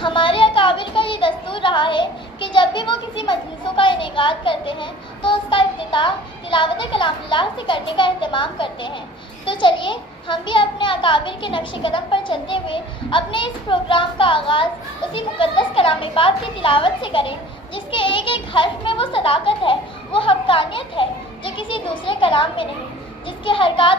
हमारे अकाबिर का ये दस्तूर रहा है कि जब भी वो किसी मजलिसों का इनेकाद करते हैं तो उसका इफ्तिताह तिलावत कलामुल्लाह से करने का अहतमाम करते हैं। तो चलिए हम भी अपने अकाबिर के नक्श कदम पर चलते हुए अपने इस प्रोग्राम का आगाज़ उसी मुक़द्दस कलाम पाक की तिलावत से करें जिसके एक एक हर्फ में वो सदाकत है, वो हक़ानियत है जो किसी दूसरे कलाम में नहीं, जिसके हरकत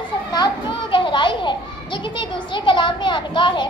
और सफ़नात में वो गहराई है जो किसी दूसरे कलाम में अनका है।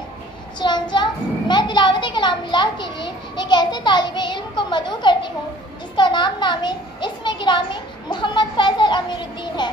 चुनांचा मैं तिलावत कलामुल्लाह के लिए एक ऐसे तालिब इल्म को मदऊ करती हूँ जिसका नाम इस्म गिरामी मोहम्मद फैसल अमीरुद्दीन है।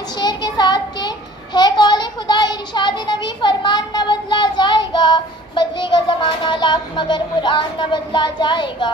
इस शेर के साथ के है कौले खुदा इरशाद नबी फरमान न बदला जाएगा, बदलेगा ज़माना लाख मगर कुरान न बदला जाएगा।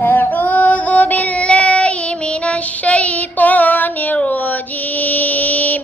अऊज़ु बिल्लाहि मिनश शैतानिर रजीम।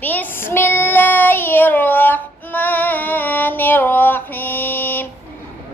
बिस्मिल्लाहिर रहमानिर रहीम।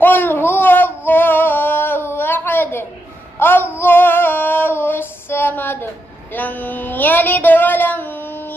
कुल हुवल्लाहु अहद, अल्लाहुस समद, लम यलिद वलम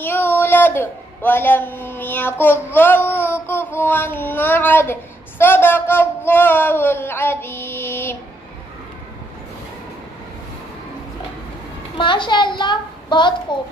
यूलद वलम यकुल लहु कुफुवन अहद। सदक़ल्लाहुल अज़ीम। माशाअल्लाह, बहुत खूब।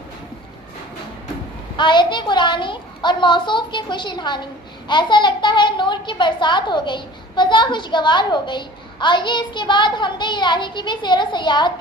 आयत कुरानी और मौसूफ की खुश इल्हानी, ऐसा लगता है नूर की बरसात हो गई, फ़ज़ा खुशगवार हो गई। आइए इसके बाद हमदे इलाही की भी सैर व सयाहत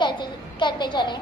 करते चलें।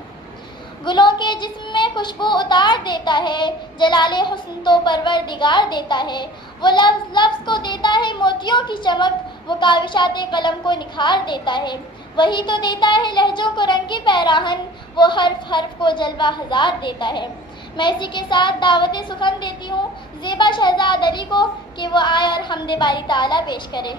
गुलों के जिस्म में खुशबू उतार देता है, जलाले हुस्न तो परवरदिगार देता है। वो लफ्ज़ लफ्ज़ को देता है मोतियों की चमक, वो काविशाते कलम को निखार देता है। वही तो देता है लहजों को रंगी पैराहन, वो हर्फ हर्फ को जलवा हजार देता है। मैं इसी के साथ दावत सुखन देती हूँ ज़ेबा शहजाद अली को कि वो आए और हमदे बारी ताला पेश करे।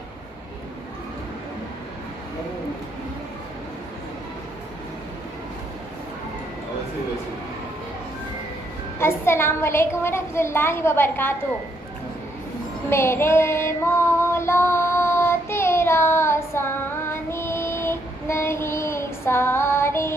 अस्सलाम वालेकुम व रहमतुल्लाहि व बरकातुहू। मेरे मौला तेरा सानी नहीं सारे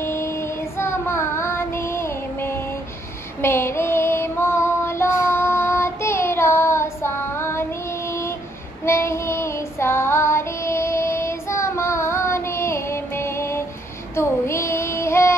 ज़माने में, मेरे मौला तेरा सानी नहीं सारे ज़माने में। तू ही है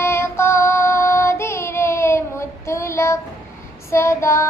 मुतलक सदा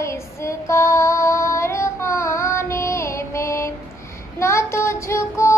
इस कारखाने में, ना तुझको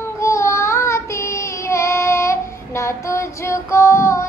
ऊँघ आती है ना तुझको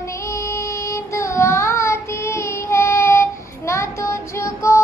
नींद आती है, ना तुझको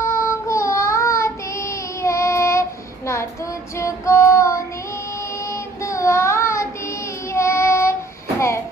ऊँघ आती है ना तुझको नींद आती है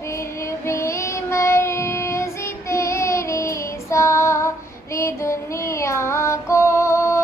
फिर भी मर्ज़ी तेरी सारी दुनिया को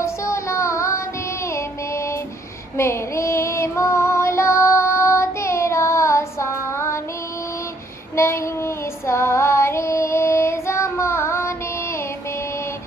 सुलाने में। मेरे मौला तेरा सानी नहीं सारे ज़माने में।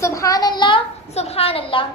सुभान अल्लाह, सुभान अल्लाह।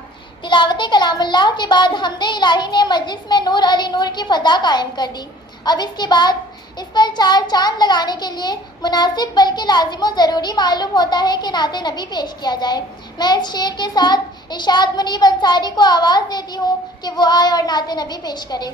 तिलावत कलामुल्लाह के बाद हमदे इलाही ने मजलिस में नूर अली नूर की फ़ज़ा कायम कर दी। अब इसके बाद इस पर चार चांद लगाने के लिए मुनासिब बल्कि लाजिम व ज़रूरी मालूम होता है कि नाते नबी पेश किया जाए। मैं इस शेर के साथ इरशाद मुनीब अंसारी को आवाज़ देती हूँ कि वो आए और नाते नबी पेश करे।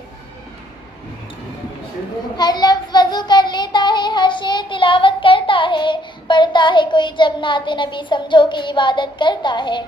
हर लफ्ज़ वज़ू कर लेता है, हर शेर तिलावत करता है, पढ़ता है कोई जब नाते नबी समझो कि इबादत करता है।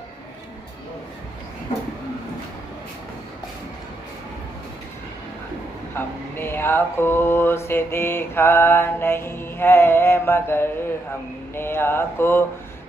हमने आँखों से देखा नहीं है मगर, हमने आँखों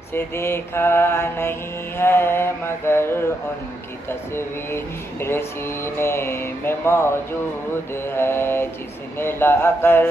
से देखा नहीं है मगर, उनकी तस्वीर सीने में मौजूद है। जिसने लाकर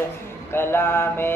कलामे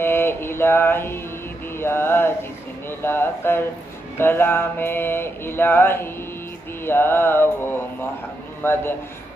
इलाही दिया, जिसने लाकर कलामे इलाही दिया, वो मोहम्मद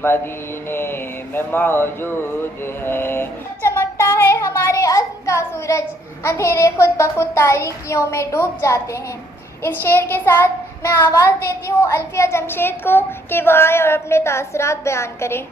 मदीने में मौजूद है। चमकता है हमारे अज़्म का सूरज, अंधेरे खुद ब खुद तारीकियों में डूब जाते हैं। इस शेर के साथ मैं आवाज़ देती हूँ अल्फिया जमशेद को कि वो आए और अपने तासुरात बयान करें।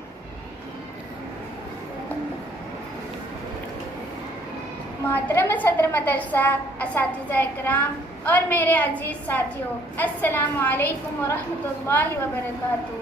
मोहतरम सदर मदरसा, असातिज़ा इकराम और मेरे अजीज़ साथियों, अस्सलामु अलैकुम वरहमतुल्लाहि वबरकातुहू।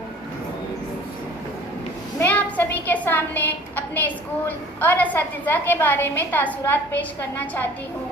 मैं आप सभी के सामने अपने स्कूल और असातिज़ा के बारे में तासुरात पेश करना चाहती हूँ।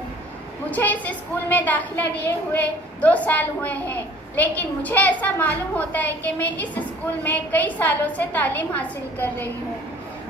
मुझे इस स्कूल में दाखिला लिए हुए 2 साल हुए हैं, लेकिन मुझे ऐसा मालूम होता है कि मैं इस स्कूल में कई सालों से तालीम हासिल कर रही हूँ।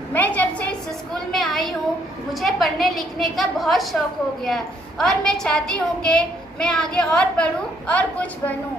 मैं जब से इस स्कूल में आई हूँ, मुझे पढ़ने लिखने का बहुत शौक़ हो गया और मैं चाहती हूँ कि मैं आगे और पढूँ और कुछ बनूँ।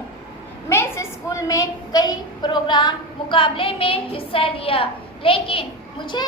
मैं इस स्कूल में कई प्रोग्राम मुकाबले में हिस्सा लिया, लेकिन मुझे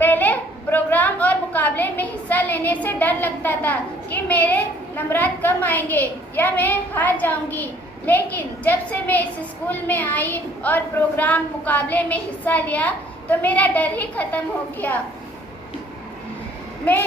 पहले प्रोग्राम और मुकाबले में हिस्सा लेने से डर लगता था कि मेरे नंबरात कम आएंगे या मैं हार जाऊंगी। लेकिन जब से मैं इस स्कूल में आई और प्रोग्राम मुकाबले में हिस्सा लिया तो मेरा डर ही ख़त्म हो गया। मैं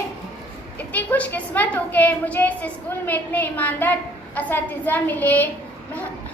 इतनी खुशकिस्मत हूँ कि मुझे इस स्कूल में इतने ईमानदार असातिज़ा मिले।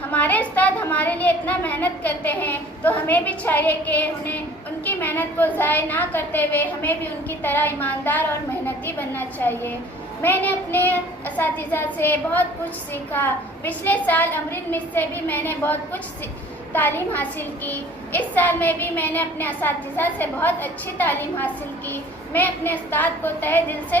हमारे उस्ताद हमारे लिए इतना मेहनत करते हैं, तो हमें भी चाहिए कि उन्हें उनकी मेहनत को ज़ाय ना करते हुए हमें भी उनकी तरह ईमानदार और मेहनती बनना चाहिए। मैंने अपने असातिज़ा से बहुत कुछ सीखा। पिछले साल अमृत मिस से भी मैंने बहुत कुछ तालीम हासिल की। इस साल में भी मैंने अपने असातिज़ा से बहुत अच्छी तालीम हासिल की। मैं अपने उस्ताद को तहे दिल से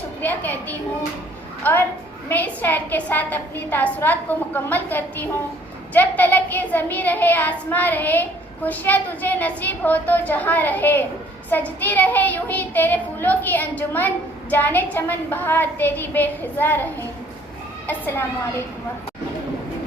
शुक्रिया कहती हूँ और मैं इस शायर के साथ अपनी तासुरात को मुकम्मल करती हूँ। जब तलक के ज़मीं रहे आसमां रहे, खुशियाँ तुझे नसीब हो तो जहाँ रहे, सजती रहे यूं ही तेरे फूलों की अंजुमन, जाने चमन बहार तेरी बेखिज़ा रहे। अस्सलामु अलैकुम।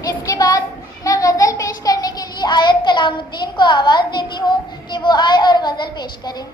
इसके बाद मैं गज़ल पेश करने के लिए आयत कलामुद्दीन को आवाज़ देती हूँ कि वो आए और गज़ल पेश करें।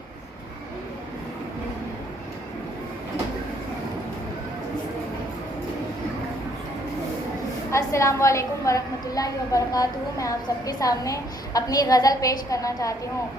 अस्सलामु अलैकुम वरहमतुल्लाहि वबरकातुहू। मैं आप सबके सामने अपनी गज़ल पेश करना चाहती हूँ।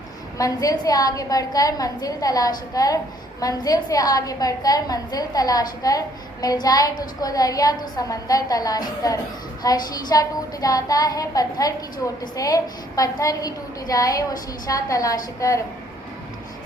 मंजिल से आगे बढ़कर मंजिल तलाश कर, मंजिल से आगे बढ़कर मंजिल तलाश कर, मिल जाए तुझको दरिया तो समंदर तलाश कर। हर शीशा टूट जाता है पत्थर की चोट से, पत्थर ही टूट जाए वो शीशा तलाश कर।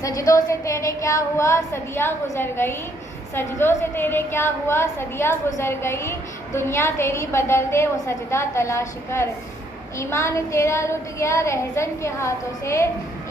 सजदों से तेरे क्या हुआ सदियाँ गुजर गई, सजदों से तेरे क्या हुआ सदियाँ गुजर गई, दुनिया तेरी बदल दे वो सजदा तलाश कर। ईमान तेरा लुट गया रहज़न के हाथों से,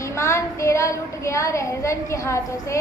ईमान तेरा लुट गया रहज़न के हाथों से,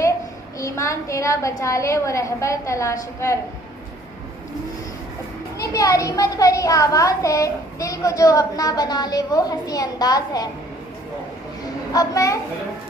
ईमान तेरा बचा ले वो रहबर तलाश कर। इतनी प्यारी मत भरी आवाज़ है, दिल को जो अपना बना ले वो हंसी अंदाज है। अब मैं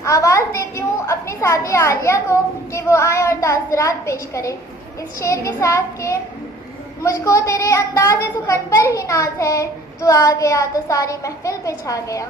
आवाज़ देती हूँ अपनी साथी आलिया को कि वो आए और तासुरात पेश करे इस शेर के साथ कि मुझको तेरे अंदाज़ सुखन पर ही नाज है, तू आ गया तो सारी महफिल पे छा गया।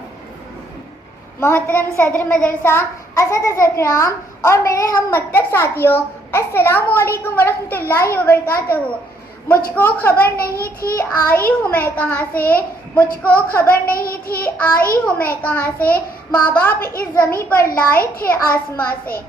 मोहतरम सदर मदरसा, असातिज़ा इकराम और मेरे हम मकतब साथियों, अस्सलामु अलैकुम वरहमतुल्लाहि वबरकातुहू। मुझको खबर नहीं थी आई हूँ मैं कहाँ से, मुझको खबर नहीं थी आई हूँ मैं कहाँ से, माँ बाप इस ज़मीं पर लाए थे आसमां से।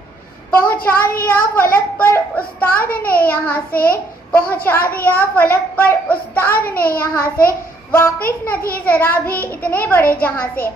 पहुँचा दिया फलक पर उस्ताद ने यहाँ से, पहुँचा दिया फलक पर उस्ताद ने यहाँ से, वाकिफ़ न थी ज़रा भी इतने बड़े जहाँ से।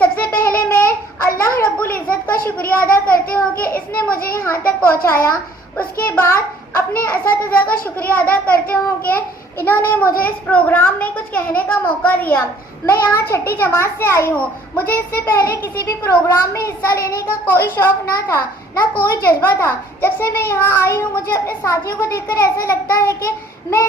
सबसे पहले मैं अल्लाह रब्बुल इज़्ज़त का शुक्रिया अदा करती हूँ कि इसने मुझे यहाँ तक पहुँचाया। उसके बाद अपने असातिज़ा का शुक्रिया अदा करती हूँ कि इन्होंने मुझे इस प्रोग्राम में कुछ कहने का मौका दिया। मैं यहाँ छठी जमात से आई हूँ। मुझे इससे पहले किसी भी प्रोग्राम में हिस्सा लेने का कोई शौक़ ना था, ना कोई जज्बा था। जब से मैं यहाँ आई हूँ मुझे अपने साथियों को देखकर ऐसा लगता है कि मैं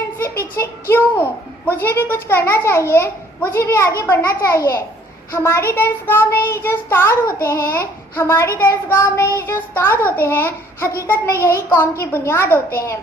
इनसे पीछे क्यों हूँ, मुझे भी कुछ करना चाहिए, मुझे भी आगे बढ़ना चाहिए। हमारी दरसगाह में ये जो उस्ताद होते हैं, हमारी दरसगाह में ये जो उस्ताद होते हैं, हकीकत में यही कौम की बुनियाद होते हैं।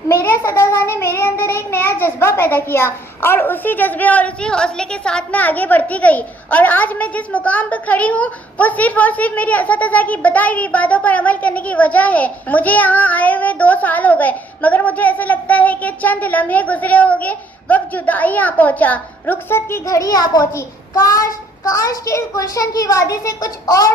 मेरे असातिज़ा ने मेरे अंदर एक नया जज्बा पैदा किया और उसी जज्बे और उसी हौसले के साथ मैं आगे बढ़ती गई और आज मैं जिस मुकाम पर खड़ी हूँ वो सिर्फ और सिर्फ मेरे असातिज़ा की बताई हुई बातों पर अमल करने की वजह है। मुझे यहाँ आए हुए 2 साल हो गए, मगर मुझे ऐसा लगता है कि चंद लम्हे गुजरे होंगे, वक्त जुदाई आ पहुँचा, रुखसत की घड़ी आ पहुँची। काश काश कि इस गुलशन की वादी से कुछ और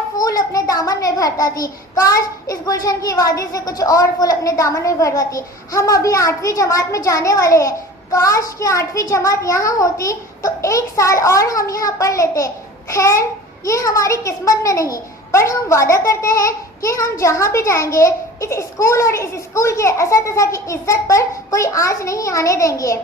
फूल अपने दामन में भरता थी, काश इस गुलशन की वादी से कुछ और फूल अपने दामन में भरवाती। हम अभी 8वीं जमात में जाने वाले हैं, काश कि 8वीं जमात यहाँ होती तो 1 साल और हम यहाँ पढ़ लेते। खैर ये हमारी किस्मत में नहीं, पर हम वादा करते हैं कि हम जहाँ भी जाएंगे इस स्कूल और इस स्कूल के असातिज़ा की इज्जत पर कोई आँच नहीं आने देंगे।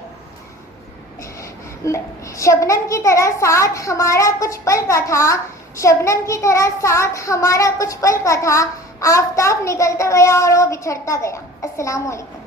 शबनम की तरह साथ हमारा कुछ पल का था, शबनम की तरह साथ हमारा कुछ पल का था, आफताब निकलता गया और वो बिछड़ता गया। अस्सलाम वालेकुम।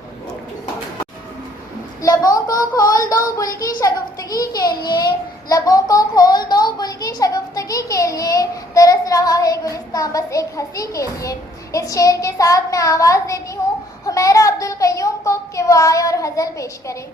लबों को खोल दो गुल की शगुफ्तगी के लिए, लबों को खोल दो गुल की शगुफ्तगी के लिए, तरस रहा है गुलिस्तां बस एक हंसी के लिए। इस शेर के साथ मैं आवाज़ देती हूँ हुमैरा अब्दुल कय्यूम को कि वो आए और गज़ल पेश करें।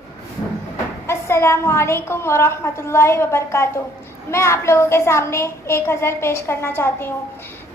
अस्सलामु अलैकुम व रहमतुल्लाहि व बरकातुहू। मैं आप लोगों के सामने एक गज़ल पेश करना चाहती हूँ।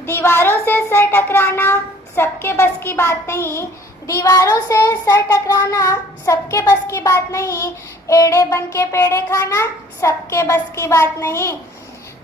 दीवारों से सर टकराना सबके बस की बात नहीं, दीवारों से सर टकराना सबके बस की बात नहीं, एड़े बन के पेड़े खाना सबके बस की बात नहीं।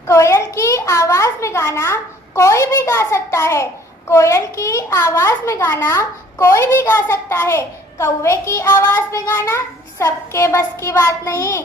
कोयल की आवाज़ में गाना कोई भी गा सकता है, कोयल की आवाज़ में गाना कोई भी गा सकता है, कौवे की आवाज़ में गाना सबके बस की बात नहीं।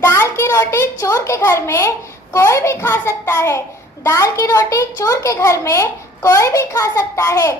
दाल की रोटी चूर के घर में कोई भी खा सकता है, दाल की रोटी चूर के घर में कोई भी खा सकता है,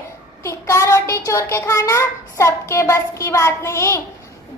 टिक्का रोटी चूर के खाना सबके बस की बात नहीं।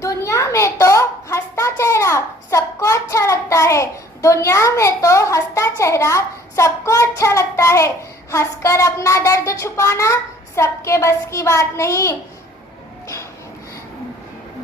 दुनिया में तो हंसता चेहरा सबको अच्छा लगता है, दुनिया में तो हंसता चेहरा सबको अच्छा लगता है, हंसकर अपना दर्द छुपाना सबके बस की बात नहीं।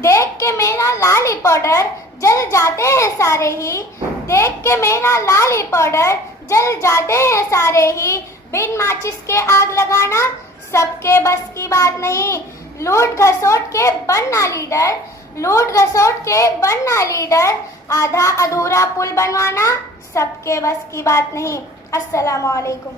देख के मेरा लाली पाउडर जल जाते हैं सारे ही, देख के मेरा लाली पाउडर जल जाते हैं सारे ही, बिन माचिस के आग लगाना सबके बस की बात नहीं। लूट घसोट के बनना लीडर, लूट घसोट के बनना लीडर, आधा अधूरा पुल बनवाना सबके बस की बात नहीं। अस्सलामु अलैकुम।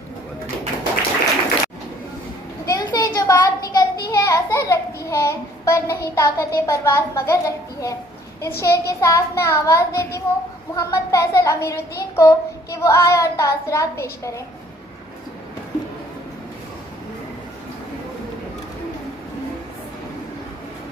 दिल से जो बात निकलती है असर रखती है, पर नहीं ताकते परवाज़ मगर रखती है। इस शेर के साथ मैं आवाज़ देती हूँ मोहम्मद फैसल अमीरुद्दीन को कि वो आए और तासुरात पेश करें।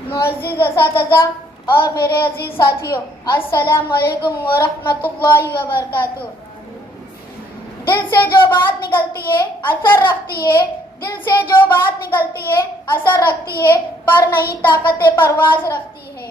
मुअज़्ज़िज़ असातिज़ा और मेरे अजीज़ साथियों, अस्सलामु अलैकुम व रहमतुल्लाहि व बरकातुहू। दिल से जो बात निकलती है असर रखती है, दिल से जो बात निकलती है असर रखती है, पर नहीं ताकते परवाज़ रखती है।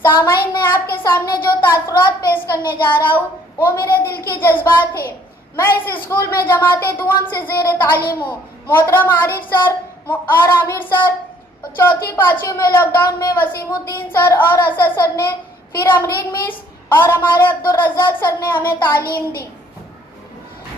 सामाईन, मैं आपके सामने जो तासुरात पेश करने जा रहा हूँ वो मेरे दिल की जज्बात है। मैं इस स्कूल में जमाते दुआम से ज़ेर तालीम हूँ। मोहतरम आरिफ सर और आमिर सर चौथी पाँचवीं में लॉकडाउन में वसीमुद्दीन सर और असद सर ने, फिर अमरीन मिस और हमारे अब्दुल रज़ाक सर ने हमें तालीम दी।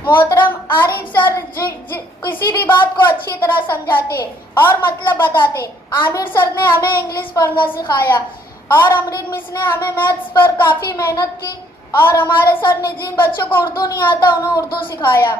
मोहतरम आरिफ सर किसी भी बात को अच्छी तरह समझाते और मतलब बताते। आमिर सर ने हमें इंग्लिश पढ़ना सिखाया और अमरीन मिस ने हमें मैथ्स पर काफ़ी मेहनत की और हमारे सर ने जिन बच्चों को उर्दू नहीं आता उन्हें उर्दू सिखाया।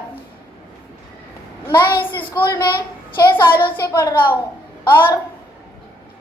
मैं इस स्कूल में 6 सालों से पढ़ रहा हूँ और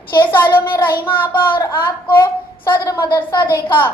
6 सालों में रहीमा आपा और आपको सदर मदरसा देखा।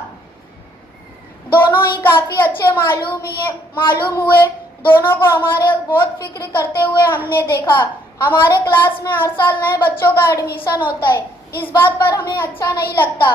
दोनों ही काफ़ी अच्छे मालूम हुए। दोनों को हमारे बहुत फिक्र करते हुए हमने देखा। हमारे क्लास में हर साल नए बच्चों का एडमिशन होता है। इस बात पर हमें अच्छा नहीं लगता,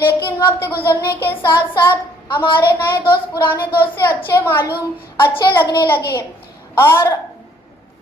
लेकिन वक्त गुजरने के साथ साथ हमारे नए दोस्त पुराने दोस्त से अच्छे लगने लगे। और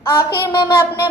आखिर में मैं अपने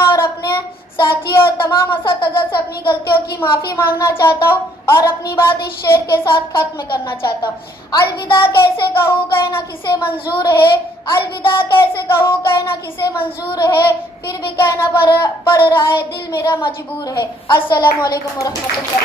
और अपने साथियों और तमाम असातिज़ा से अपनी गलतियों की माफ़ी मांगना चाहता हूँ और अपनी बात इस शेर के साथ ख़त्म करना चाहता हूँ। अलविदा कैसे कहूँ कहना किसे मंजूर है, अलविदा कैसे कहूँ कहना किसे मंजूर है, फिर भी कहना पड़ रहा है दिल मेरा मजबूर है। अस्सलामु अलैकुम व रहमतुल्लाह।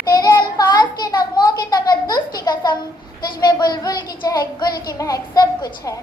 तेरे अल्फाज के नगमों के तकद्दुस की कसम, तुझमें बुलबुल की चहक गुल की महक सब कुछ है।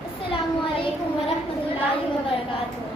अस्सलामु अलैकुम व रहमतुल्लाहि व बरकातुहू।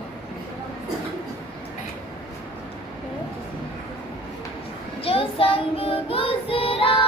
जो संग गुजरा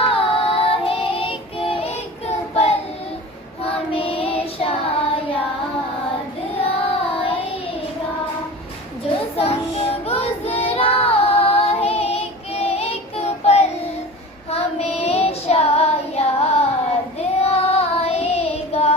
है एक एक पल हमेशा याद आएगा, जो संग गुजरा है एक एक पल हमेशा याद आएगा।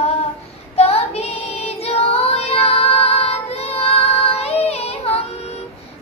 कभी जो याद आए हम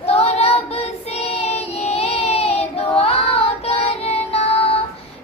तो रब से ये दुआ करना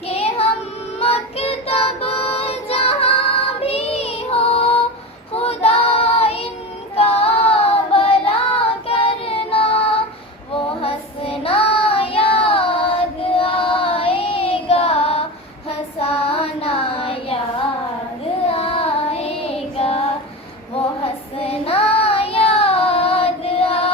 कि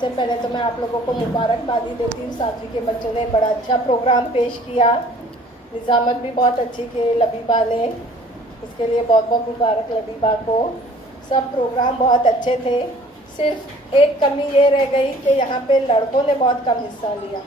सबसे पहले तो मैं आप लोगों को मुबारकबादी देती हूँ। साथी के बच्चों ने बड़ा अच्छा प्रोग्राम पेश किया, निज़ामत भी बहुत अच्छी की लबीबा ने, इसके लिए बहुत बहुत मुबारक लबीबा को। सब प्रोग्राम बहुत अच्छे थे। सिर्फ एक कमी ये रह गई कि यहाँ पे लड़कों ने बहुत कम हिस्सा लिया।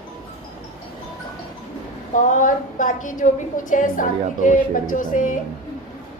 और बाकी जो भी कुछ है साथी के बच्चों से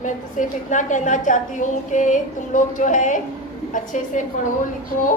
मैं तो सिर्फ इतना कहना चाहती हूँ कि तुम लोग जो है अच्छे से पढ़ो लिखो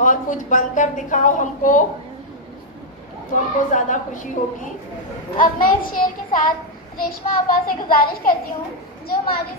और कुछ बनकर दिखाओ हमको, तो हमको ज़्यादा खुशी होगी। अब मैं इस शेर के साथ रेशमा आपा से गुजारिश करती हूँ जो हमारी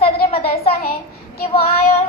सदर मदरसा हैं कि वो आए और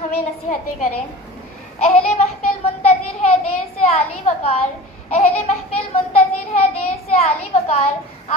हमें नसीहतें करें। अहले महफिल मुंतज़िर है देर से आली वकार, अहले महफिल मुंतज़िर है देर से आली वकार,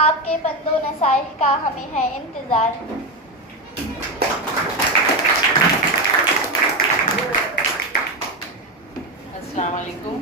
आपके बंदो नसाइह का हमें है इंतज़ार। अस्सलाम वालेकुम।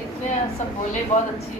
इतने सब बोले, बहुत अच्छी,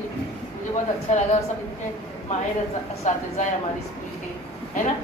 मुझे बहुत अच्छा लगा और सब इतने माहिर असातिज़ा है हमारी स्कूल के, है ना।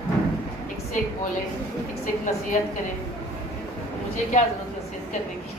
एक से एक बोले, एक से एक नसीहत करे। मुझे क्या ज़रूरत नसीहत करने की,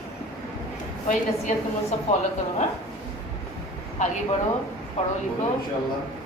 वही नसीहत तुम सब फॉलो करो। हाँ, आगे बढ़ो, पढ़ो लिखो,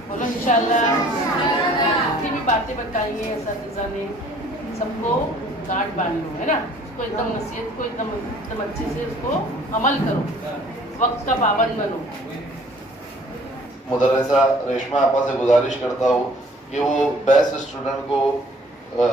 बोलो इंशाल्लाह। जितनी भी बातें बताई हैं असातिज़ा ने, सबको गांठ बांध लो, है ना। उसको एकदम नसीहत को एकदम अच्छे से उसको अमल करो, वक्त का पाबंद बनो। मुदर्रिसा रेशमा आपा से गुजारिश करता हूँ कि वो बेस्ट स्टूडेंट को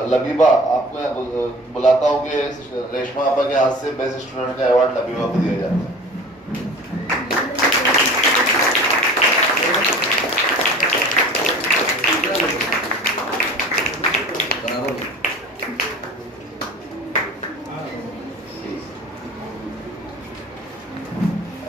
लबीबा आपको बुलाता हूँ कि रेशमा आपा के हाथ से बेस्ट स्टूडेंट का अवार्ड लबीबा को दिया जाता है।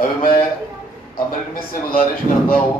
अभी मैं अमृत मिस से गुजारिश करता हूँ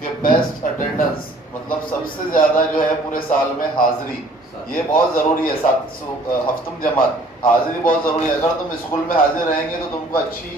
कि बेस्ट अटेंडेंस मतलब सबसे ज्यादा जो है पूरे साल में हाजिरी, ये बहुत जरूरी है। हफ्तुम जमात हाजिरी बहुत जरूरी है। अगर तुम स्कूल में हाजिर रहेंगे तो तुमको अच्छी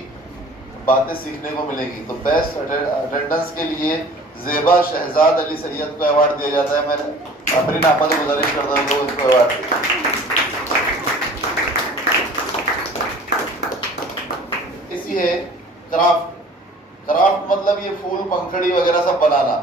बातें सीखने को मिलेगी। तो बेस्ट अटेंडेंस के लिए ज़ेबा शहजाद अली सैयद को अवार्ड दिया जाता है। मैं अमरीन आपा से गुजारिश करता हूँ तो इसको अवार्ड इसी है। क्राफ्ट मतलब ये फूल पंखड़ी वगैरह सब बनाना।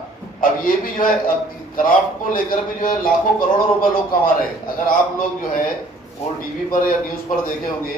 अब ये भी जो है, अब क्राफ्ट को लेकर भी जो है लाखों करोड़ों रुपए लोग कमा रहे हैं। अगर आप लोग जो है वो टीवी पर या न्यूज पर देखे होंगे,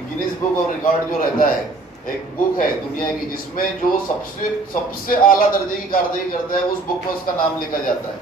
गिनीज बुक ऑफ रिकॉर्ड जो रहता है, एक बुक है दुनिया की जिसमें जो सबसे आला दर्जे की कारदगी करता है, उस बुक में उसका नाम लिखा जाता है।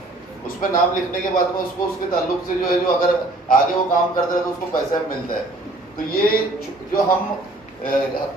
उसमें नाम लिखने के बाद में उसको उसके ताल्लुक से जो है, जो अगर आगे वो काम करता है तो उसको पैसा मिलता है। तो ये जो हम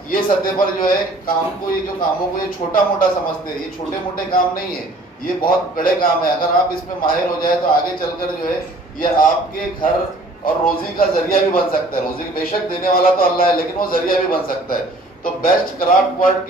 ये सतह पर जो है काम को, ये जो कामों को ये छोटा मोटा समझते हैं, ये छोटे मोटे काम नहीं है, ये बहुत बड़े काम है। अगर आप इसमें माहिर हो जाए तो आगे चलकर जो है ये आपके घर और रोजी का जरिया भी बन सकता है। रोजी बेशक देने वाला तो अल्लाह है, लेकिन वो जरिया भी बन सकता है। तो बेस्ट क्राफ्ट वर्क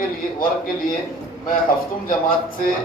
के लिए मैं हफ्तुम जमात से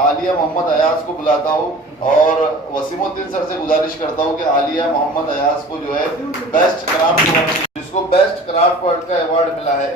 आलिया मोहम्मद अयाज को बुलाता हूँ और वसीमुद्दीन सर से गुजारिश करता हूँ कि आलिया मोहम्मद अयाज को जो है बेस्ट क्राफ्ट वर्क, जिसको बेस्ट क्राफ्ट वर्क का अवार्ड मिला है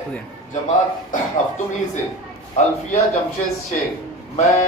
जमात हफ्तुम ही से अल्फिया जमशेद शेख, मैं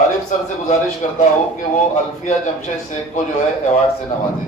आरिफ सर से गुजारिश करता हूँ कि वो अल्फिया जमशेद शेख को जो है अवार्ड से नवाजे।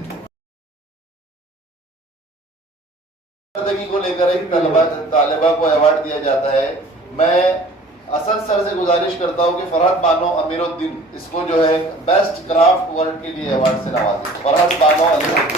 को लेकर एक तालिबा को अवार्ड दिया जाता है। मैं असद सर से गुजारिश करता हूँ कि फरहत बानो अमीरुद्दीन इसको जो है बेस्ट क्राफ्ट वर्क के लिए अवार्ड से नवाजे। फरहत बानो अमीरुद्दीन।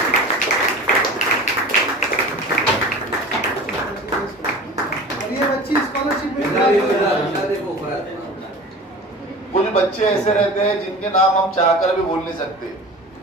कुछ बच्चे ऐसे रहते हैं जिनके नाम हम चाहकर भी बोल नहीं सकते,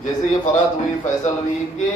जैसे ये फरहत हुई, फैसल हुई, इनके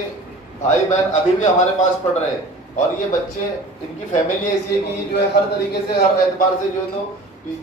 भाई बहन अभी भी हमारे पास पढ़ रहे हैं। और ये बच्चे, इनकी फैमिली ऐसी है कि ये जो है हर तरीके से, हर एतबार से जो है तो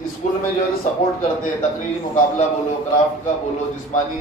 स्कूल में जो है सपोर्ट करते हैं। तकरीरी मुकाबला बोलो, क्राफ्ट का बोलो, जिस्मानी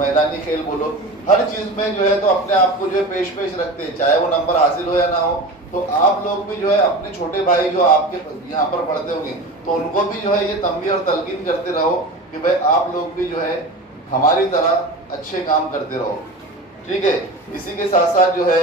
मैदानी खेल बोलो, हर चीज़ में जो है तो अपने आप को जो है पेश रखते हैं, चाहे वो नंबर हासिल हो या ना हो। तो आप लोग भी जो है अपने छोटे भाई जो आपके यहाँ पर पढ़ते होंगे तो उनको भी जो है ये तंबीह और तलकीन करते रहो कि भाई आप लोग भी जो है हमारी तरह अच्छे काम करते रहो, ठीक है। इसी के साथ साथ जो है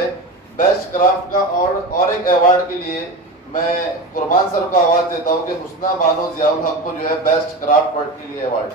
बेस्ट क्राफ्ट का और एक अवार्ड के लिए मैं कुरबान सर को आवाज देता हूँ कि हुस्ना बानो जियाउल हक को जो है बेस्ट क्राफ्ट वर्क के लिए अवार्ड।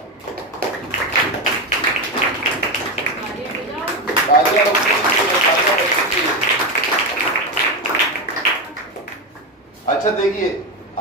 अच्छा देखिए,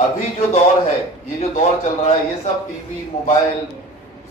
अभी जो दौर है, ये जो दौर चल रहा है, ये सब टीवी, मोबाइल,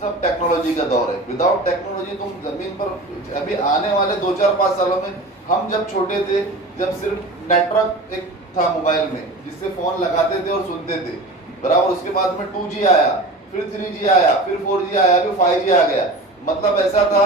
सब टेक्नोलॉजी का दौर है। विदाउट टेक्नोलॉजी तुम जमीन पर अभी आने वाले 2-4-5 सालों में, हम जब छोटे थे, जब सिर्फ नेटवर्क एक था मोबाइल में जिससे फोन लगाते थे और सुनते थे, बराबर। उसके बाद में 2G आया, फिर 3G आया, फिर 4G आया, फिर 5G आ गया। मतलब ऐसा था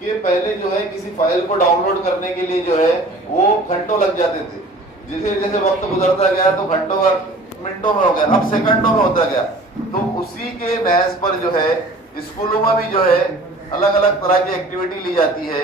कि पहले जो है किसी फाइल को डाउनलोड करने के लिए जो है वो घंटों लग जाते थे। जैसे जैसे वक्त गुजरता गया तो घंटों का मिनटों में हो गया, अब सेकंडों में होता गया। तो उसी के नहज पर जो है स्कूलों में भी जो है अलग अलग तरह की एक्टिविटी ली जाती है।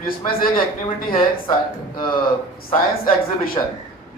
जिसमें से एक एक्टिविटी है साइंस एग्जीबिशन,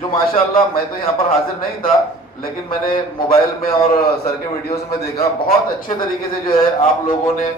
जो माशाअल्लाह मैं तो यहाँ पर हाजिर नहीं था, लेकिन मैंने मोबाइल में और सर के वीडियोस में देखा, बहुत अच्छे तरीके से जो है आप लोगों ने,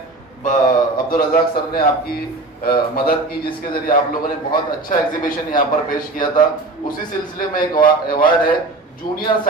अब्दुल रज़ाक सर ने आपकी मदद की, जिसके जरिए आप लोगों ने बहुत अच्छा एग्जीबिशन यहाँ पर पेश किया था। उसी सिलसिले में एक अवार्ड है जूनियर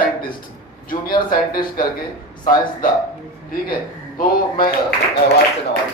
साइंटिस्ट करके, साइंसदा, ठीक है। तो मैं अवार्ड से नवाज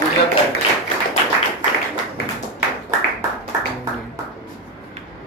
जूनियर साइंटिस्ट।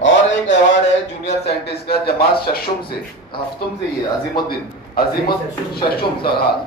और एक अवार्ड है जूनियर साइंटिस्ट का जमात शशुम से, हफ्तुम से, ये अजीमुद्दीन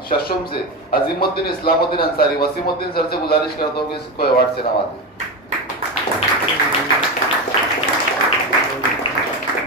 शशुम से अजीमुद्दीन इस्लामुद्दीन अंसारी। वसीमुद्दीन सर से गुजारिश करता हूँ कि इसको अवार्ड से नवाजें।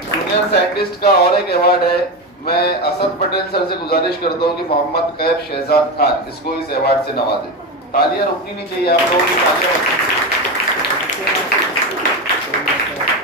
जूनियर साइंटिस्ट का और एक अवार्ड है, मैं असद पटेल सर से गुजारिश करता हूँ कि मोहम्मद कैफ शहजाद खान, इसको इस अवार्ड से नवाजें। तालियां रुकनी नहीं चाहिए, आप लोगों की तालियां।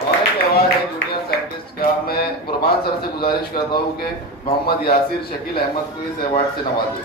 और एक अवार्ड है जूनियर साइंटिस्ट का, मैं कुर्बान सर से गुजारिश करता हूँ कि मोहम्मद यासिर शकील अहमद को इस अवार्ड से नवाजें।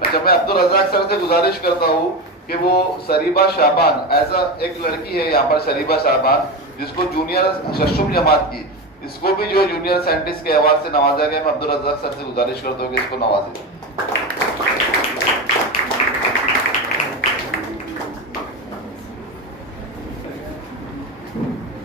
अच्छा, मैं अब्दुल रज़ाक सर से गुजारिश करता हूँ कि वो शरीबा शाबान, ऐसा एक लड़की है यहाँ पर शरीबा शाबान, जिसको जूनियर शशुम जमात की, इसको भी जो जूनियर साइंटिस्ट के अवार्ड से नवाजा गया। मैं अब्दुल रज़ाक सर से गुजारिश करता हूँ कि इसको नवाजें।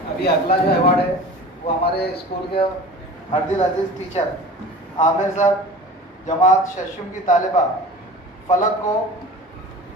अभी अगला जो अवार्ड है वो हमारे स्कूल के हरदिल अजीज टीचर आमिर सर, जमात शशुम की तालिबा फलक को,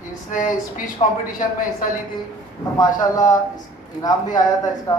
इसने स्पीच कंपटीशन में हिस्सा ली थी और माशाल्लाह इनाम भी आया था इसका,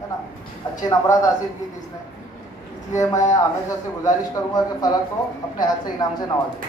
है ना, अच्छे नंबरात हासिल की थी इसने। इसलिए मैं आमिर सर से गुजारिश करूँगा कि फलक को अपने हाथ से इनाम से नवाजें।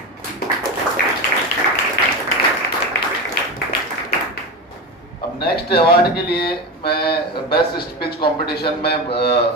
अब नेक्स्ट अवार्ड के लिए मैं बेस्ट स्पीच कंपटीशन में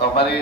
हमारी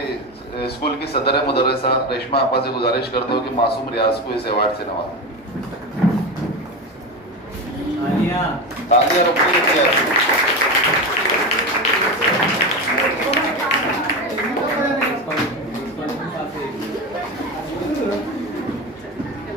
स्कूल की सदर मुदर्रिसा रेशमा आपा से गुजारिश करता हूँ कि मासूम रियाज को इस अवार्ड से नवाजें। तालियां रुकनी चाहिए।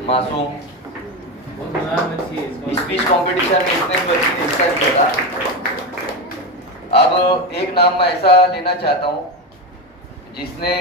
मासूम स्पीच कंपटीशन में इसने बच्ची ने हिस्सा लिया था। अब एक नाम मैं ऐसा लेना चाहता हूँ जिसने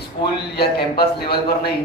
स्कूल या कैंपस लेवल पर नहीं,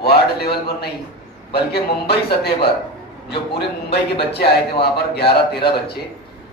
वार्ड लेवल पर नहीं, बल्कि मुंबई सतह पर जो पूरे मुंबई के बच्चे आए थे, वहाँ पर 11-13 बच्चे,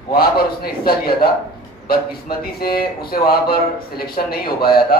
वहाँ पर उसने हिस्सा लिया था। बदकिस्मती से उसे वहाँ पर सिलेक्शन नहीं हो पाया था,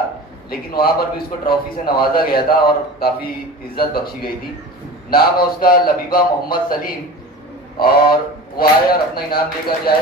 लेकिन वहाँ पर भी उसको ट्रॉफी से नवाजा गया था और काफ़ी इज्जत बख्शी गई थी। नाम है उसका लबीबा मोहम्मद सलीम, और वो आए और अपना इनाम लेकर जाए।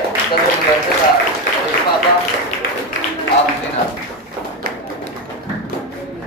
आप देना,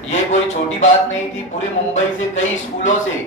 ये कोई छोटी बात नहीं थी। पूरे मुंबई से कई स्कूलों से,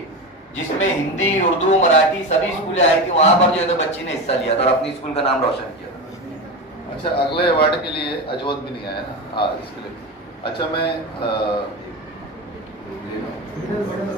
जिसमें हिंदी, उर्दू, मराठी सभी स्कूलें आई थी, वहाँ पर जो है तो बच्ची ने हिस्सा लिया था और अपनी स्कूल का नाम रोशन किया था। अच्छा, अगले अवार्ड के लिए अजवत भी नहीं आया ना? हाँ, इसके लिए अच्छा, मैं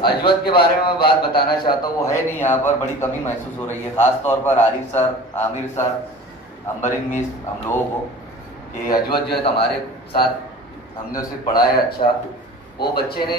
अजवत के बारे में मैं बात बताना चाहता हूँ। वो है नहीं यहाँ पर, बड़ी कमी महसूस हो रही है, खास तौर पर Arif sir, Aamir sir, Ambreen miss, हम लोगों को, कि अजवत जो है तो हमारे साथ, हमने उसे पढ़ाया। अच्छा, वो बच्चे ने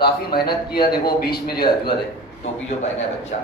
काफ़ी मेहनत किया। देखो बीच में जो अजवत है, टोपी जो पहना है बच्चा,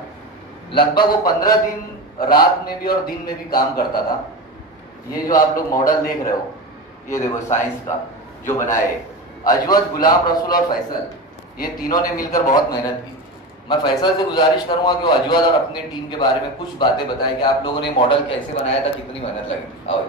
लगभग वो 15 दिन रात में भी और दिन में भी काम करता था। ये जो आप लोग मॉडल देख रहे हो, ये देखो साइंस का जो बनाए अजवत, गुलाम रसूल और फैसल, ये तीनों ने मिलकर बहुत मेहनत की। मैं फैसल से गुजारिश करूंगा कि वो अजवत और अपने टीम के बारे में कुछ बातें बताएं कि आप लोगों ने मॉडल कैसे बनाया था, कितनी मेहनत लगी। आओ,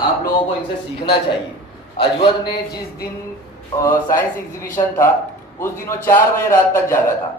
आप लोगों को इनसे सीखना चाहिए। अजवत ने जिस दिन साइंस एग्जीबिशन था, उस दिन वो 4 बजे रात तक जागा था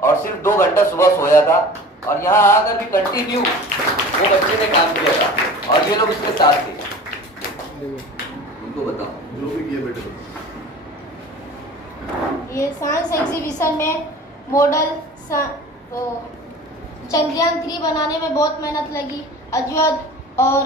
और सिर्फ 2 घंटा सुबह सोया था और यहाँ आकर भी कंटिन्यू वो बच्चे ने काम किया था और ये लोग उसके साथ थे। उनको बताओ जो भी किए बेटे। ये साइंस एग्जीबिशन में मॉडल चंद्रयान 3 बनाने में बहुत मेहनत लगी। अजवद और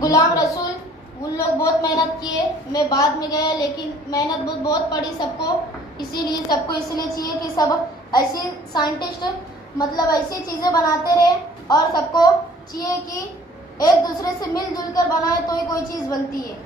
गुलाम रसूल उन लोग बहुत मेहनत किए। मैं बाद में गया लेकिन मेहनत बहुत पड़ी सबको। इसीलिए सबको इसलिए चाहिए कि सब ऐसे साइंटिस्ट मतलब ऐसी चीज़ें बनाते रहे और सबको चाहिए कि एक दूसरे से मिलजुल कर बनाए तो ही कोई चीज़ बनती है।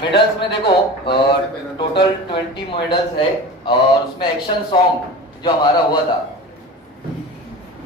मेडल्स में देखो टोटल 20 मेडल्स है और उसमें एक्शन सॉन्ग जो हमारा हुआ था,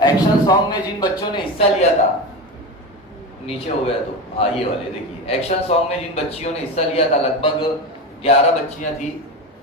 एक्शन सॉन्ग में जिन बच्चों ने हिस्सा लिया था, नीचे हो गया तो ये वाले देखिए, एक्शन सॉन्ग में जिन बच्चियों ने हिस्सा लिया था लगभग 11 बच्चियां थी।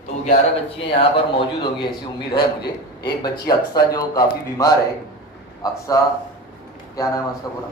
तो 11 बच्चियां यहाँ पर मौजूद होंगी ऐसी उम्मीद है मुझे। एक बच्ची अक्सा जो काफ़ी बीमार है, अक्सा क्या नाम है उसका पूरा,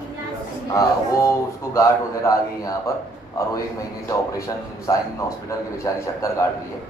हाँ, वो उसको गार्ड वगैरह आ गई यहाँ पर और वो 1 महीने से ऑपरेशन साइन हॉस्पिटल के बेचारी चक्कर काट रही है।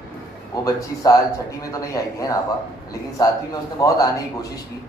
वो बच्ची साल 6ठी में तो नहीं आई थी यहाँ पर, लेकिन 7वीं में उसने बहुत आने की कोशिश की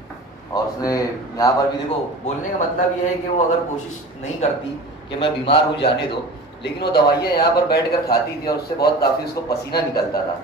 और उसने यहाँ पर भी देखो, बोलने का मतलब ये है कि वो अगर कोशिश नहीं करती कि मैं बीमार हूँ जाने दो, लेकिन वो दवाइयाँ यहाँ पर बैठ कर खाती थी और उससे बहुत काफ़ी उसको पसीना निकलता था।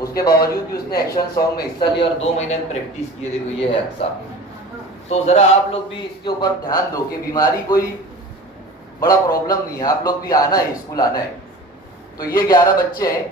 उसके बावजूद भी उसने एक्शन सॉन्ग में हिस्सा लिया और 2 महीने में प्रैक्टिस की। देखो ये है अक्सा। तो ज़रा आप लोग भी इसके ऊपर ध्यान दो कि बीमारी कोई बड़ा प्रॉब्लम नहीं है, आप लोग भी आना है, स्कूल आना है। तो ये 11 बच्चे हैं,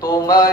तो मैं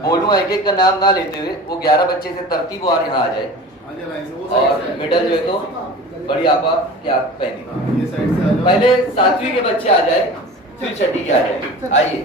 बोलूँ एक एक का नाम ना लेते हुए, वो 11 बच्चे से तरतीबवार यहाँ आ जाए और मेडल जो है तो बड़ी आपा क्या पहनी। पहले 7वीं के बच्चे आ जाए, फिर 6ठी के आ जाए। आइए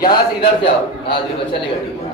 यहाँ से इधर से आओ। हाँ जी चलेगा, ठीक है।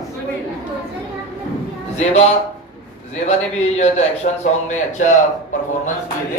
जेबा ने भी जो है तो एक्शन सॉन्ग में अच्छा परफॉर्मेंस किए थे।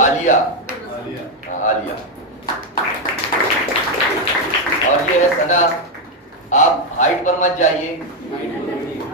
आलिया और ये है सना। आप हाइट पर मत जाइए,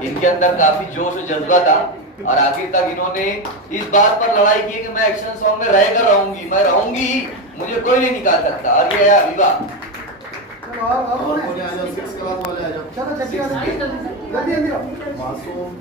इनके अंदर काफी जोश और जज्बा था और आखिर तक इन्होंने इस बात पर लड़ाई की कि मैं एक्शन सॉन्ग में रहकर रहूंगी, मैं रहूंगी, मुझे कोई नहीं निकाल सकता। और ये है अभिवा।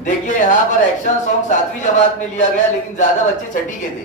देखिए यहाँ पर एक्शन सॉन्ग 7वीं जमात में लिया गया, लेकिन ज्यादा बच्चे 6ठी के थे।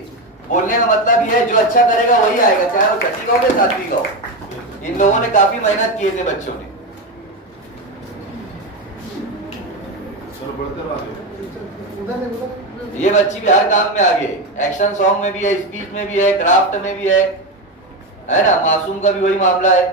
बोलने का मतलब ये है जो अच्छा करेगा वही आएगा, चाहे वो 6ठी का हो या 7वीं का हो। इन लोगों ने काफी मेहनत किए थे बच्चों ने। ये बच्ची भी हर काम में आगे, एक्शन सॉन्ग में भी है, स्पीच में भी है, क्राफ्ट में भी है ना। मासूम का भी वही मामला है।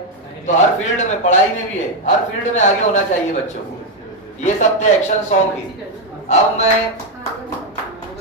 तो हर फील्ड में, पढ़ाई में भी है, हर फील्ड में आगे होना चाहिए बच्चों को। ये सब थे एक्शन सॉन्ग के। अब मैं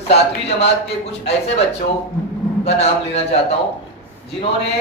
7वीं जमात के कुछ ऐसे बच्चों का नाम लेना चाहता हूँ जिन्होंने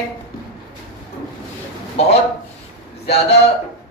बहुत ज्यादा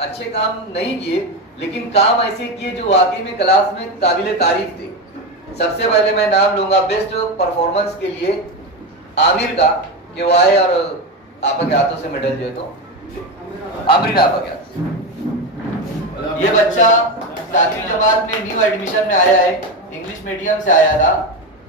अच्छे काम नहीं किए, लेकिन काम ऐसे किए जो वाकई में क्लास में काबिले तारीफ थे। सबसे पहले मैं नाम लूंगा बेस्ट परफॉर्मेंस के लिए आमिर का, कि वो आए और आपा के हाथों से मेडल जो है तो आमरीन आपा के हाथ। ये बच्चा 7वीं जमात में न्यू एडमिशन में आया है, इंग्लिश मीडियम से आया था,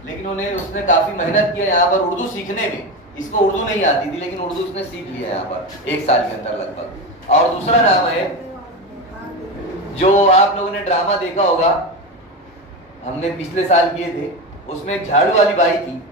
लेकिन उसने काफी मेहनत किया यहाँ पर उर्दू सीखने में। इसको उर्दू नहीं आती थी, लेकिन उर्दू उसने सीख लिया यहाँ पर 1 साल के अंदर लगभग। और दूसरा नाम है जो आप लोगों ने ड्रामा देखा होगा, हमने पिछले साल किए थे, उसमें एक झाड़ू वाली बाई थी,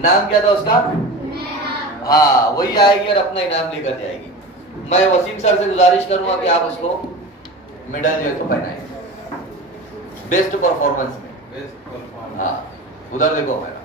नाम क्या था उसका? हाँ, वही आएगी और अपना इनाम लेकर जाएगी। मैं वसीम सर से गुजारिश करूंगा कि आप उसको मेडल जो है तो पहनाएं बेस्ट परफॉर्मेंस में। हाँ, उधर देखो मेरा,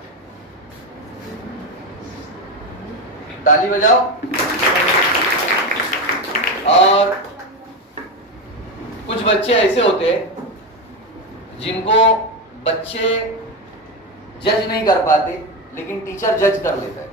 ताली बजाओ। और कुछ बच्चे ऐसे होते हैं जिनको बच्चे जज नहीं कर पाते, लेकिन टीचर जज कर लेता है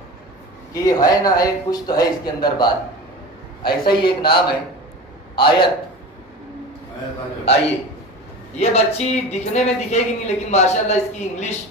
कि ये है ना है, कुछ तो है इसके अंदर बात। ऐसा ही एक नाम है आयत। आइए, ये बच्ची दिखने में दिखेगी नहीं, लेकिन माशाल्लाह इसकी इंग्लिश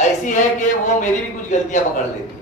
ऐसी है कि वो मेरी भी कुछ गलतियां पकड़ लेती है।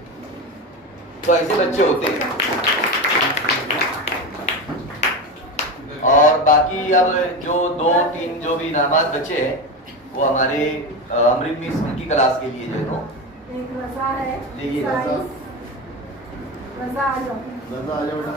तो ऐसे बच्चे होते हैं। और बाकी अब जो 2-3 जो भी इनामात बचे हैं वो हमारे अमृत मिस की क्लास के लिए जो है तो रजा है, देखिए रजा आ जाओ। रजा आ जाओ बेटा।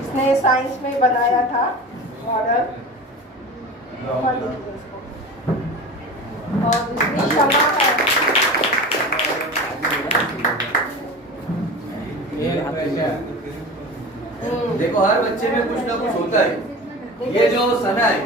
इसने साइंस में बनाया था मॉडल, और दूसरी शमा है। देखो हर बच्चे में कुछ ना कुछ होता है। ये जो सना है,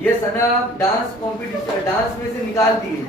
ये सना डांस कॉम्पिटिशन डांस में से निकाल दी है,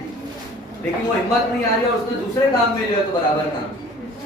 लेकिन वो हिम्मत नहीं आ रही और उसने दूसरे काम में जो है तो बराबर काम।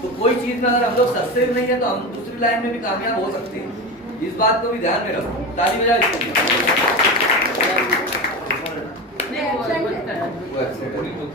तो कोई चीज में अगर हम लोग सक्सेस नहीं है तो हम दूसरी लाइन में भी कामयाब हो सकते हैं। इस बात को भी ध्यान में रखो। ताली बजाओ इसको।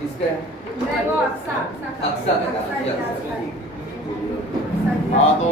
किसका है? अक्सा का। हाँ तो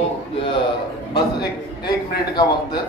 बस एक मिनट का वक्त है।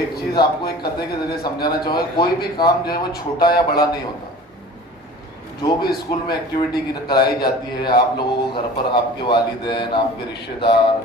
एक चीज आपको एक कथे के जरिए समझाना चाहूँगा, कोई भी काम जो है वो छोटा या बड़ा नहीं होता। जो भी स्कूल में एक्टिविटी कराई जाती है, आप लोगों को घर पर आपके वालिदैन, आपके रिश्तेदार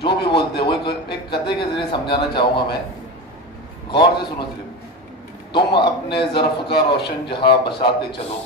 जो भी बोलते हैं, वो एक कथे के जरिए समझाना चाहूँगा मैं। गौर से सुनो सिर्फ। तुम अपने ज़र्फ़ का रोशन जहाँ बसाते चलो,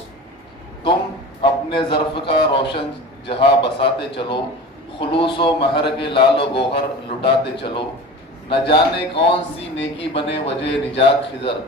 तुम अपने ज़र्फ़ का रोशन जहाँ बसाते चलो, खुलूसो महर के लालो गोहर लुटाते चलो। न जाने कौन सी नेकी बने वजह निजात खिजर,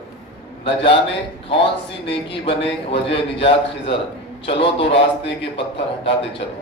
न जाने कौन सी नेकी बने वजह निजात खिजर, चलो तो रास्ते के पत्थर हटाते चलो।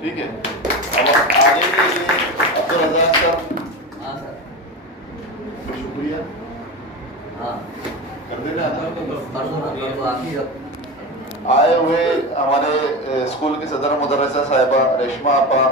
ठीक है, अब आगे के लिए अब्दुल रज़ाक सर। हाँ सर, शुक्रिया। हाँ कर देना ना। आए हुए हमारे स्कूल की सदर मुदर्रिसा साहिबा रेशमा आपा,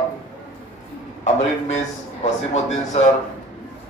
Amreen miss, Wasimuddin sir,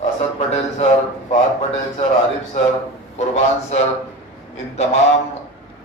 Asad Patel sir, Fahad Patel sir, Arif sir, Qurban sir, इन तमाम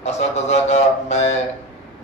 असातिज़ा का मैं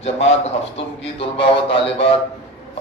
जमात हफ्तुम की तुलबा व तालिबात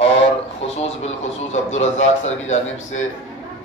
और खुसूस बिलखुसूस अब्दुल रज़ाक सर की जानिब से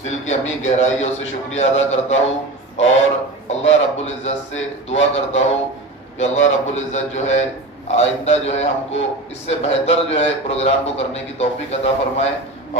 दिल की अमीर गहराइयों से शुक्रिया अदा करता हूँ और अल्लाह रब्बुल इज़्ज़त से दुआ करता हूँ कि अल्लाह रब्बुल इज़्ज़त जो है आइंदा जो है हमको इससे बेहतर जो है प्रोग्राम को करने की तौफीक अता फरमाए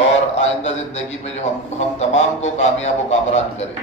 और आइंदा ज़िंदगी में जो हम तमाम को कामयाब व कामरान करें।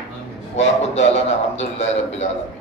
वाक़ुद दालाना अल्हम्दुलिल्लाहि रब्बिल आलमीन।